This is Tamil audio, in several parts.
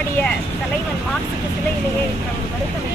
போராடிய தலைவன் மார்க்சுக்கு சிலையிலேயே என்ற ஒரு வருத்தம்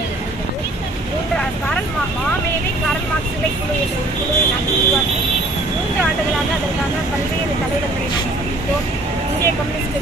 மாமேதை காரல் மார்க்ஸ் சிலை குழு என்ற ஒரு குழுவை நாங்கள் உருவாக்கி 3 ஆண்டுகளாக அதற்காக பல்வேறு தலைவர்களை நாங்கள் சந்தித்தோம். இந்திய கம்யூனிஸ்ட்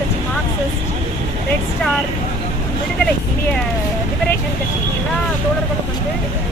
கட்சி, மார்க்சிஸ்ட், ரெட் ஸ்டார், விடுதலை இந்திய லிபரேஷன் கட்சி எல்லா தோழர்களும்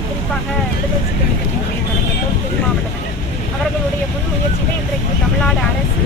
குறிப்பாக விடுதலை சிறுத்தைகள் கட்சியினுடைய தலைவர்கள் தென் மாவட்டத்தில் அவர்களுடைய முன்முயற்சியிலே இன்றைக்கு தமிழ்நாடு அரசு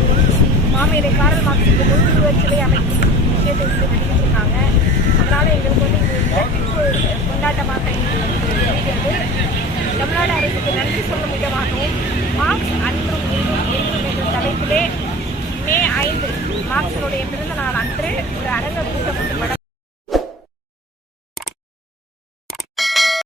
மாமேதை காரல் மார்க்சுக்கு முன்முயற்சி சிலை அமைக்கும் விஷயத்தை வெளியிட்டிருக்காங்க. அதனால் எங்களுக்கு இது இரட்டிப்பு கொண்டாட்டமாக தெரிகிறது. தமிழ்நாடு அரசுக்கு நன்றி சொல்லும் விதமாகவும் மார்க்ஸ் அன்றும் இன்றும் என்றும் என்ற தலைப்பிலே மே 5 மார்க்சினுடைய பிறந்த நாள் அன்று ஒரு அரங்க கூட்டம்